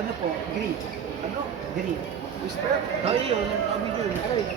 Ano po? Green. Ano? Green. Whisper? Dahil yun, sabi ko yun. Ano yun?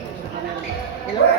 Ilang pa?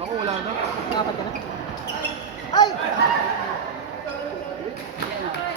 Ako wala na. Apat ka na? Ay!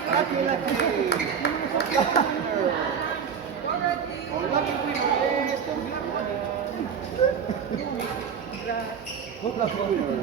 Lucky, lucky. Good luck, winner.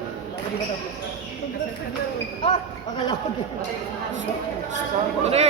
Ah! Akala ko din. Dali!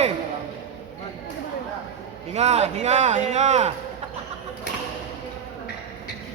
Hinga, hinga, hinga!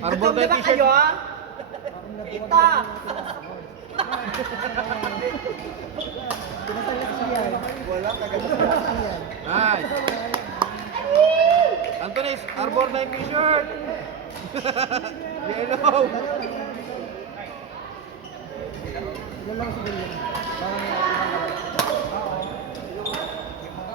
Arbor na Nagkamda t-shirt. kayo, ha? Kita! Pinasalat siya. Wala, kaganda siya. Nice! Antonis, Arbor na t-shirt! Yellow! Ilan lang siguro yun.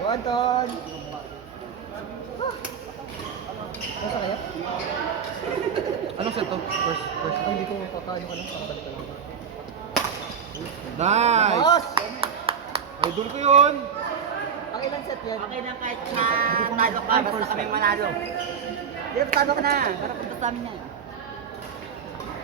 Go, Anton! Nasa kaya? Anong set to? First. Ay, hindi ko kakaano ka lang. Kakabalik ka lang. Nice! Boss! Idol ko yun! Ang ilang set yan? Okay lang kahit talo ka, basta kaming manalo. Hindi, patalo ka na. Para punta sa amin yan.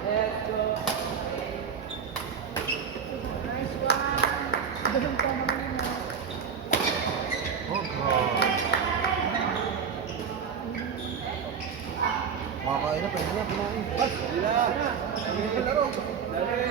Let's go. Nice one! Oh, God. Makakain na, pwede na, kumain. Bas! Hindi na! Hindi na laro! Dali!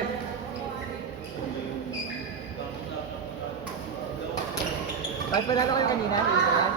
Kahit panalo kayo kanina, hindi ba yan?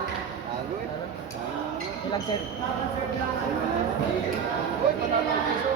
Talo eh. Ilang set? Uy, panalo ang piso!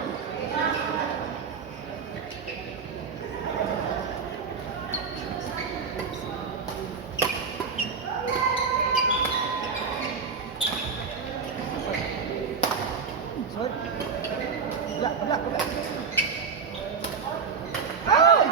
Shot. Black. Ay!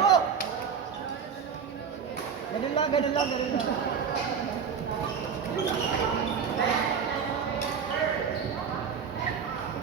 Ganun lang.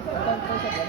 Anton, first shot yan.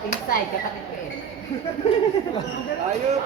Inside, kapatid ko eh. Ayop!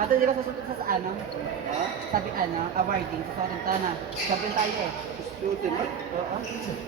Pato, di ba susunod sa ano? Ha? Sabi ano, awarding, sa sorong tana. Champion tayo eh. Shooting ba? Oo.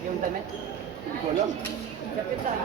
Yung damit. Hindi ko alam. Champion tayo.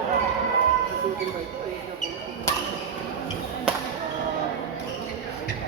Shooting ba ito?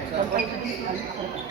Kampay na din ano, ako rin.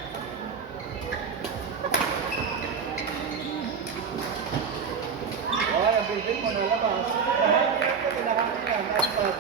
Ay, ang building mo nalabas. Kailangan ko yan. Apat.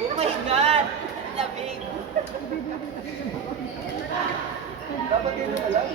Oh my God! Lamig! Dapat dito na lang.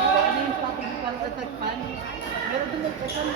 Ano yung topic ng parang attack fan? Meron din nag-attack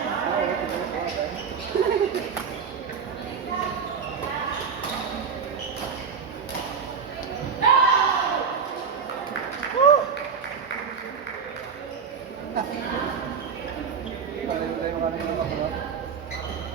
Pareho tayo kanina ng ako.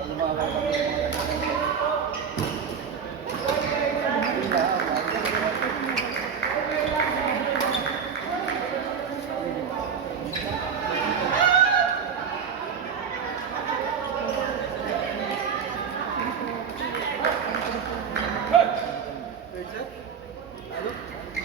Ano mga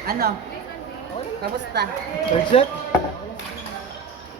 Ano? Kamusta? Third set?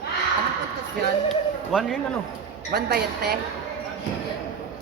Anong puntos yun? One yun ano? One ba yun, te?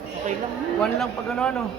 Okay lang. One lang pag ano.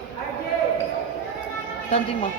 Standing mo?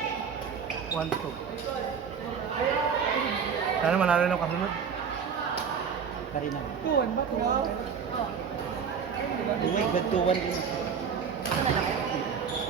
1-2. Sana manalo ng kasunod. Karina. Tuwan ba? Tuwan? Uy, good to one din.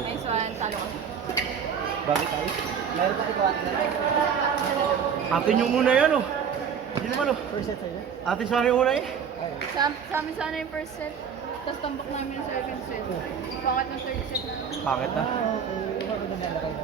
Nice one, talo ka. Bakit tayo? Meron pa ikaw at Atin yung muna yan oh. Hindi naman oh. First set sa'yo? Atin sana yung una eh. Sa amin sana yung first set, tapos tambak namin yung second set. Bakit ng third set na? Bakit na? Okay. Iba ko na nalakay na.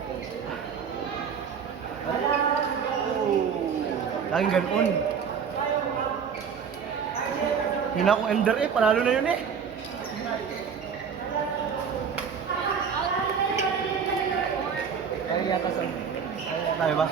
Laging ganun. Yun akong ender eh. Panalo na yun eh. Kaya yata sa... Tayo ba?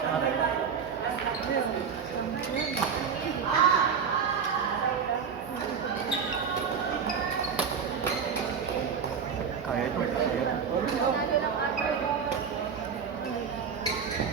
Kaya ito. Nanalo lang ako.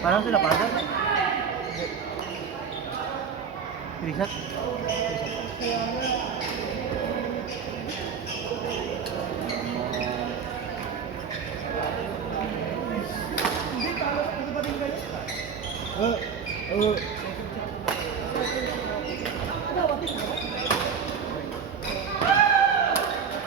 Parang sila pada. Reset.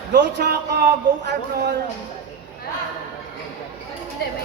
Go Choco! Go Arnold! Hindi, may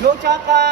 Go Choco!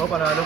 Oh, panalo.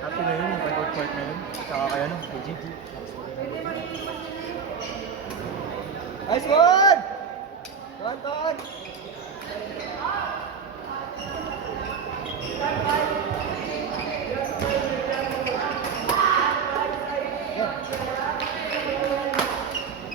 Happy na yun, yung record part na yun. Tsaka kaya no, KG. Nice one! Ton!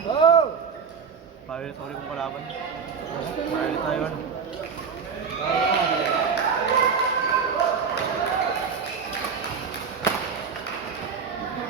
Go! Bawal sa ulit kong kalaban. Bawal tayo ano.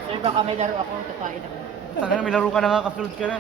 Sir, baka may laro ako, tapain ako. Saka na, may laro ka na nga, kasunod ka na.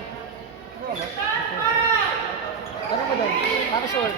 Ano mo daw? Makasol.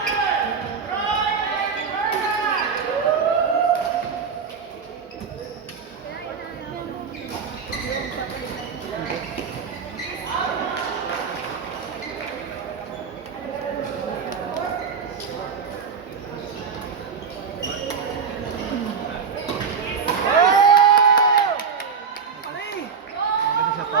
Ganda siya pa.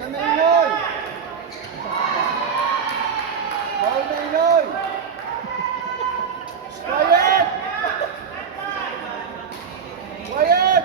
Kaminoy! Bawal na Inoy! Quiet! Quiet!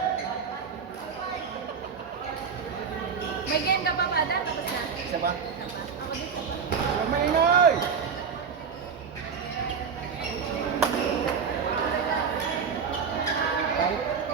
May game ka pa, Pada? Tapos na? Isa pa? Ako din sa pa. Bawal na Inoy!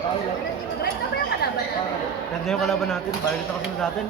Bawal lang. Red na ba yung kalaban natin? Ganda yung kalaban natin, bawal ito kasunod natin.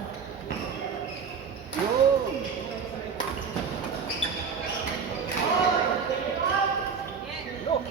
Yun! Look!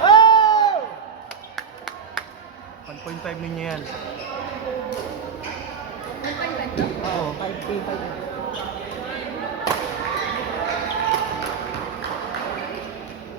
Oh! 1.5 ninyo yan. Ano pa yung kwento? Oo. 5 game, 5 game.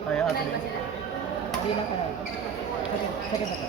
Kaya Panalo atin. ba sila? Hindi lang panalo. Second na pa.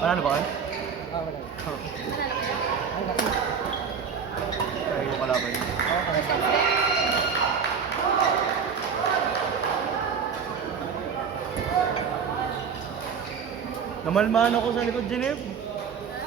Panalo ba kayo? Wala. Oo. Panalo kayo? Ay, naku. Kaya yung kalaban niyo. Oo, panalo. First game? Namalmahan ako sa likod, Jenev.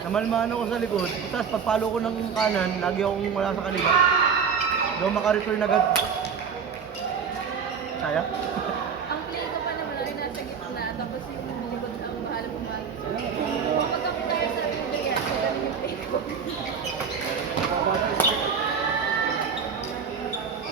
Namalmahan ako sa likod. Tapos pagpalo ko ng kanan, lagi akong wala sa kaliwa. Hindi ako makareturn agad. Kaya? Ang play ko pa naman ay nasa gitna, tapos yung likod ang bahala pumalit. Kapag kami tayo sa window yan, so ganun yung play ko.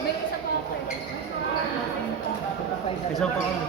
May isa pa ako eh. Isa pa kami.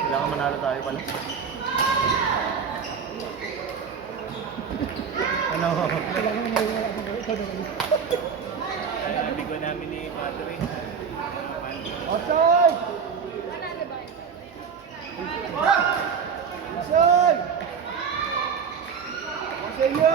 Kailangan manalo tayo pala. Ano? Kailangan may ikaw naman. Sabi ko namin ni Padre. Outside! Panalo ba kayo? Outside! Sa inyo!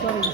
Sorry.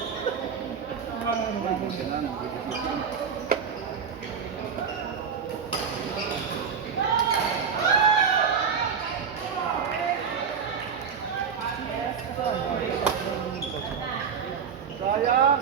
Sayang!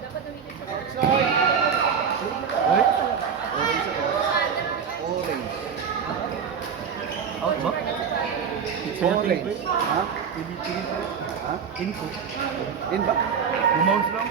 Dapat umikit sa Outside! Uy? Orange. Out ba? Orange. Ha? Ha? Info. In ba? Bumounce lang.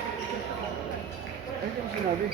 Ay, hindi mo sinabi.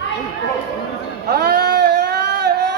Ay! Ay!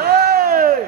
Ay!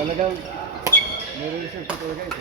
Talagang, meron research ko talaga ito.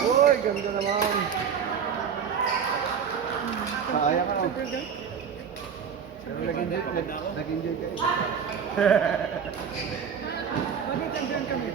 Uy, ganda naman. Kaaya ka lang. Pero nag-enjoy ka eh. Mag-champion kami.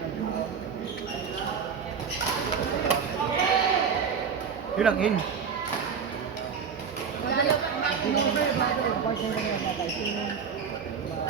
Yun ang in.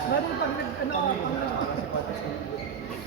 Meron pag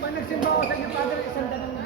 pag nagsimba ako sa inyo, Father, isang danang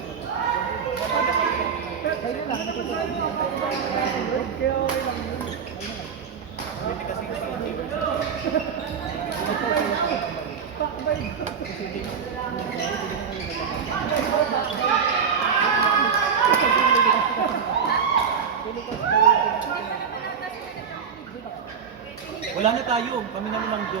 Wala na tayo. Kami na ni Mang Jo.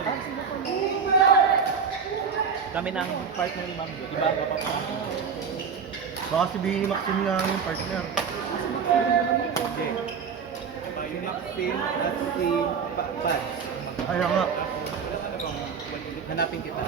Kami ng partner ni Mang Jo. Diba? Baka sabihin ni Maxine nga yung partner. Hindi. Si Maxine at si Pads. Ayaw nga. Hanapin kita.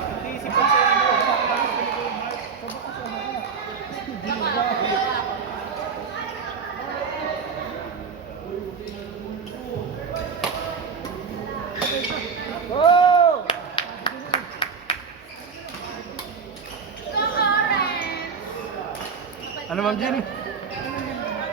Oh! Ano Ma'am Jean?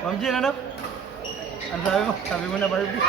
Ma'am Jean, ano? Ano sabi mo? Sabi mo na Barbie.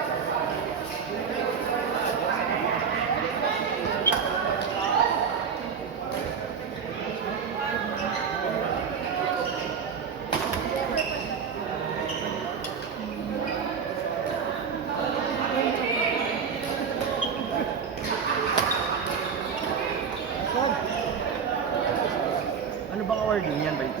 Ano bang awarding yan ba ito?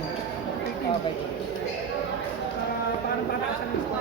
Parang bata sa list.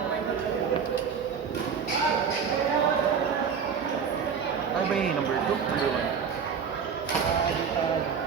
Ano ba yung number 2? Number 1?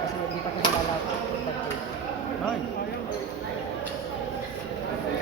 Kasi hindi pa ko nalalapit. Ay.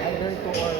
Either 2 or...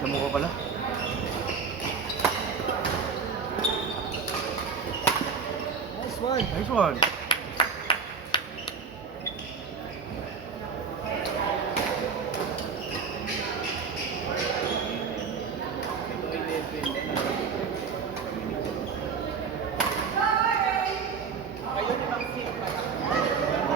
Namu ko pala. Nice one. Nice one.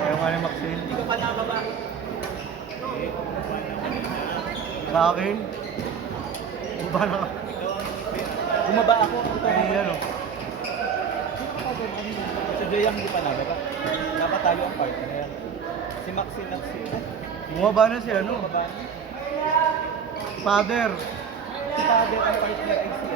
Ayaw nga ni Maxine. Hindi ka pa nababa. Sa akin. Iba na ka. Bumaba ako. Ay, ano. Si Joyang hindi pa nababa. Dapat tayo ang partner. Si Maxine at si... Bumaba na si ano. Bumaba na. Father. Si Father ang partner ay si...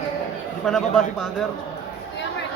Hindi pa nababa si Father. Kuya Mark,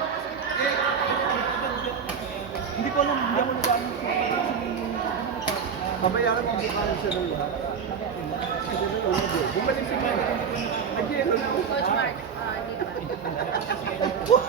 Hindi ko alam. Hindi ako nag-ano si... Mamaya ka magbukalan siya ng lahat. Bumalik si Mara. Nag-yelo na. Coach Mark, hindi pa.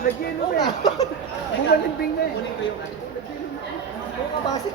Nag-yelo na eh. Bumalimbing na eh. Oo, kabasik.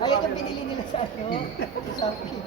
Ayun yung binili nila sa ano. Sa Shopee.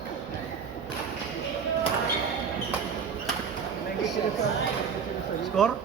Score?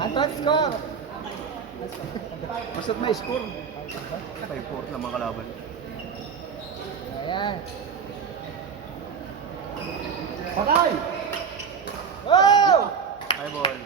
Anton, score! Basta't may score. 5-4 lang mga kalaban. Ayan. Patay! Wow! High ball.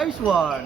Nice one.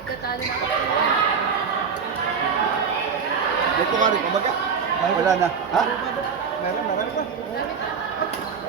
Nagkatalo na ako. Dito ka rin, kumbaga. Wala na. Ha? Meron, marami pa. Dami ka.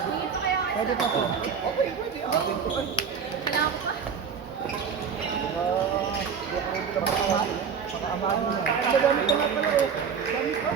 Tingin pa kaya kayo. Pwede pa po. Okay, pwede. Akin to eh. Kailangan ko pa. Pakaamahan mo na. Madami ko nga pala eh. Dami ko.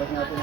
Labas natin.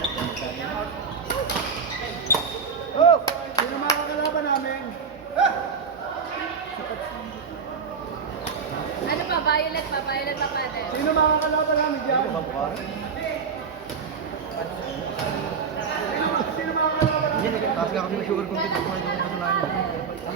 Oh! Sino makakalaban namin? Ano pa? Violet pa. Violet pa pa din. Sino makakalaban namin dyan? Sino makakalaban namin? Hindi, taas nga kasi may sugar content ako ngayon yung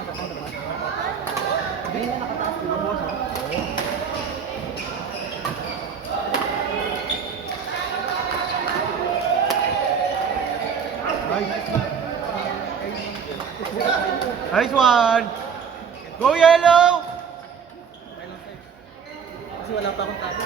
kasalanan. Hindi na nakataas ko. Boss, ha? Nice one! Go yellow! Kasi wala pa akong tabi.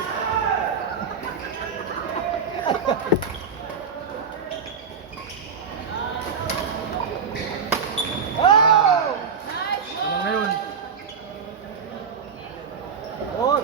Ano na yun? Oh!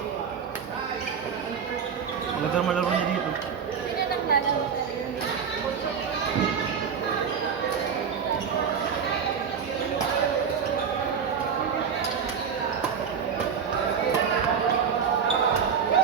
Maganda naman laro niya dito. Sino nang lalaro talaga?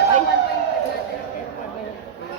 Ay, 1.5 natin.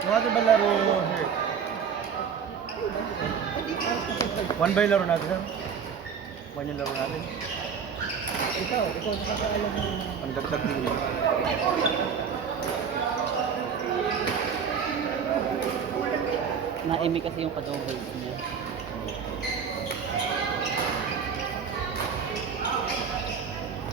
Yung ating ba laro here? One by laro natin, sir? One yung laro natin. Ikaw nakakaalam mo. Ang dagdag din yun. Na-emi kasi yung kadobay niya.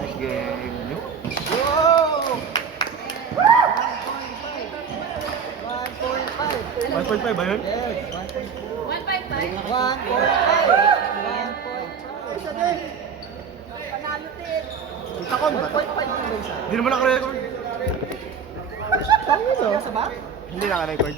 Nice game. Yun. Wow! 1.5. 1.5 ba yun? Yes, 1.5. 1.5. 1.5. Isa din. Panalo din. Takon ba? 1.5 din ba isa? Hindi naman nakarecord. Tangin no? Sa ba? Hindi naka-record.